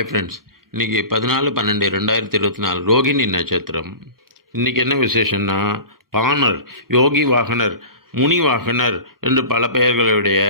Hi friends, இன்றைக்கி 14/12/2024 ரோகிணி நட்சத்திரம். இன்றைக்கி என்ன விசேஷம்னா, பாணர், யோகி வாகனர், முனி வாகனர் என்று பல பெயர்களுடைய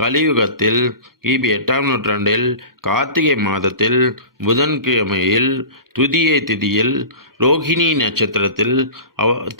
கலியுகத்தில் கிபி 8ஆம் நூற்றாண்டில் கார்த்திகை மாதத்தில் புதன்கிழமையில் துதியை திதியில் ரோகிணி நட்சத்திரத்தில்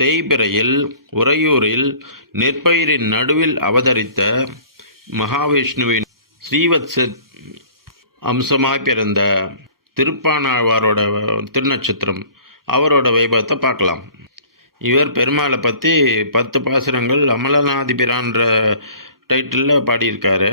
தேய்பிறையில் உறையூரில் நெற்பயிரின் நடுவில் அவதரித்த மகாவிஷ்ணுவின் ஸ்ரீவத்ச அம்சமாய் பிறந்த திருப்பானாழ்வாரோட திருநட்சத்திரம். அவரோட வைபவத்தை பார்க்கலாம். இவர் பெருமாளை பற்றி 10 பாசுரங்கள் அமலநாதிபிரான்ற டைட்டிலில் பாடியிருக்காரு.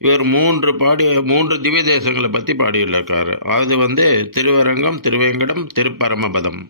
இவர் 3 திவ்ய தேசங்களை பற்றி பாடியிருக்காரு. அது திருவரங்கம், திருவேங்கடம், திருப்பரமபதம்.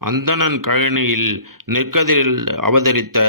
அந்தணன் கழனியில் நெற்கதிரில் அவதரித்த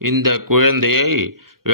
இந்த குழந்தையை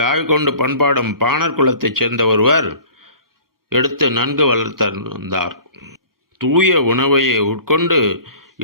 யாழ்கொண்டு பண்பாடும் பாணர் குலத்தைச் சேர்ந்த ஒருவர் எடுத்து நன்கு வளர்த்தார். தூய உணவையை உட்கொண்டு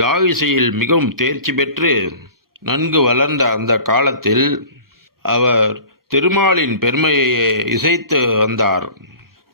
யாழிசையில் மிகவும் தேர்ச்சி பெற்று நன்கு வளர்ந்த அந்த காலத்தில் அவர் திருமாலின் பெருமையை இசைத்து வந்தார்.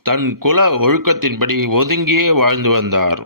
தன் குல ஒழுக்கத்தின்படி ஒதுங்கியே வாழ்ந்து வந்தார்.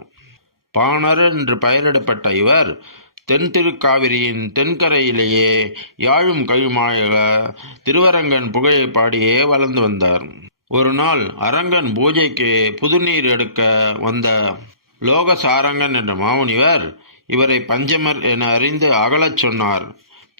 பாணர் என்று பெயரிடப்பட்ட இவர் தென் திருக்காவிரியின் தென்கரையிலேயே யாழும் கையுமாக திருவரங்கன் புகழை பாடியே வளர்ந்து வந்தார். ஒரு நாள் அரங்கன் பூஜைக்கு புதுநீர் எடுக்க வந்த லோகசாரங்கன் என்ற மாமுனிவர் இவரை பஞ்சமர் என அறிந்து அகலச் சொன்னார்.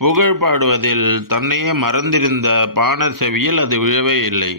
புகழ் பாடுவதில் தன்னையே மறந்திருந்த பாணர் செவியில் அது விழவே இல்லை.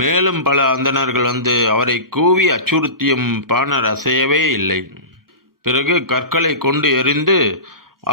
மேலும் பல அந்தணர்கள் அவரை கூவி அச்சுறுத்தியும் பாணர் அசையவே இல்லை. பிறகு கற்களை கொண்டு எறிந்து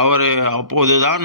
அவரை அப்போதுதான்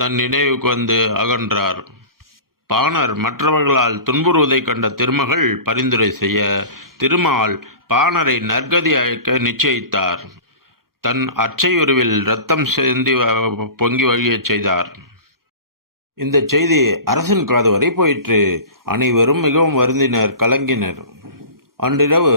தன் நினைவுக்கு அகன்றார். பாணர் மற்றவர்களால் துன்புறுவதை கண்ட திருமகள் பரிந்துரை செய்ய திருமால் பாணரை நற்கதி அழைக்க நிச்சயித்தார். தன் அச்சையுருவில் இரத்தம் சிந்தி பொங்கி வழியச் செய்தார். இந்த செய்தி அரசன் காது வரை போயிற்று. அனைவரும் மிகவும் வருந்தினர், கலங்கினர். அன்றிரவு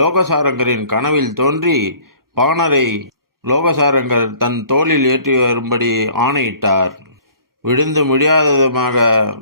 லோகசாரங்கரின் கனவில் தோன்றி பாணரை லோகசாரங்கர் தன் தோளில் ஏற்றி வரும்படி ஆணையிட்டார். விழுந்து முடியாததுமாக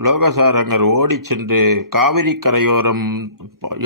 லோகசாரங்கர் ஓடிச் சென்று காவிரி கரையோரம்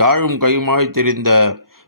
யாழும் கையுமாய் தெரிந்த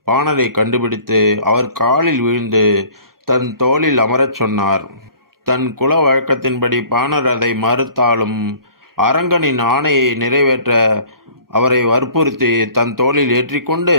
பாணரை கண்டுபிடித்து அவர் காலில் விழுந்து தன் தோளில் அமரச் சொன்னார். தன் குல வழக்கத்தின்படி பாணர் அதை மறுத்தாலும் அரங்கனின் ஆணையை நிறைவேற்ற அவரை வற்புறுத்தி தன் தோளில் ஏற்றிக்கொண்டு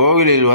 கோவிலில்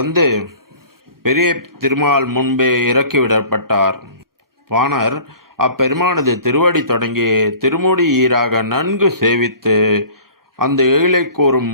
பெரிய திருமால் முன்பே இறக்கிவிடப்பட்டார். பாணர் அப்பெருமானது திருவடி தொடங்கி திருமுடி ஈராக நன்கு சேவித்து அந்த ஏழை கூறும்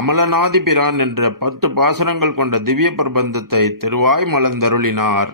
அமலநாதிபிரான் என்ற 10 பாசுரங்கள் கொண்ட திவ்ய பிரபந்தத்தை திருவாய் மலர்ந்தருளினார்.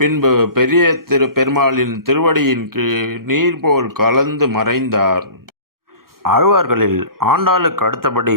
பின்பு பெரிய பெருமாளின் திருவடியின் கீழ் நீர் போல் கலந்து மறைந்தார். ஆழ்வார்களில் ஆண்டாளுக்கு அடுத்தபடி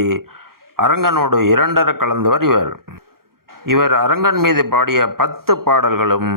அரங்கனோடு 2 கலந்தவர் இவர். இவர் அரங்கன் மீது பாடிய 10 பாடல்களும்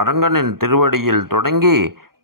அரங்கனின் திருவடியில் தொடங்கி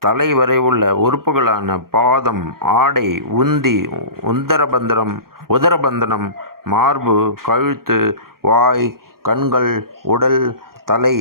தலை வரை உள்ள உறுப்புகளான பாதம், ஆடை, உந்தி, உதரபந்தனம், மார்பு, கழுத்து, வாய், கண்கள், உடல், தலை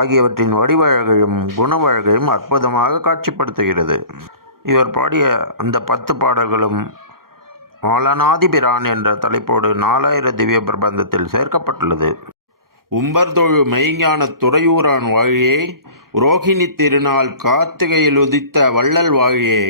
ஆகியவற்றின் வடிவழகையும் குணவழகையும் அற்புதமாக காட்சிப்படுத்துகிறது. இவர் பாடிய அந்த 10 பாடல்களும் அமலநாதிபிரான் என்ற தலைப்போடு 4000 திவ்ய பிரபந்தத்தில் சேர்க்கப்பட்டுள்ளது. உம்பர்தொழு மெய்ஞான துறையூரான் வாழியே, ரோகிணி திருநாள் கார்த்திகையில் உதித்த வள்ளல் வாழியே,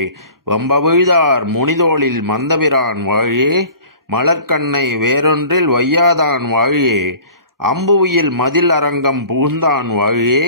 வம்பவிழ்தார் முனிதோளில் மந்தபிரான் வாழியே, மலர்கண்ணை வேறொன்றில் வையாதான் வாழியே, அம்புவியில் மதில் அரங்கம் புகுந்தான் வாழியே,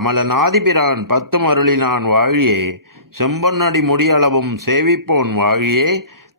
அமலநாதிபிரான் 10 அருளினான் வாழியே, செம்பொன்னடி முடியளவும் சேவிப்போன் வாழியே,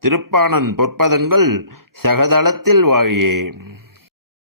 திருப்பாணன் பொற்பதங்கள் சகதளத்தில் வாழியே.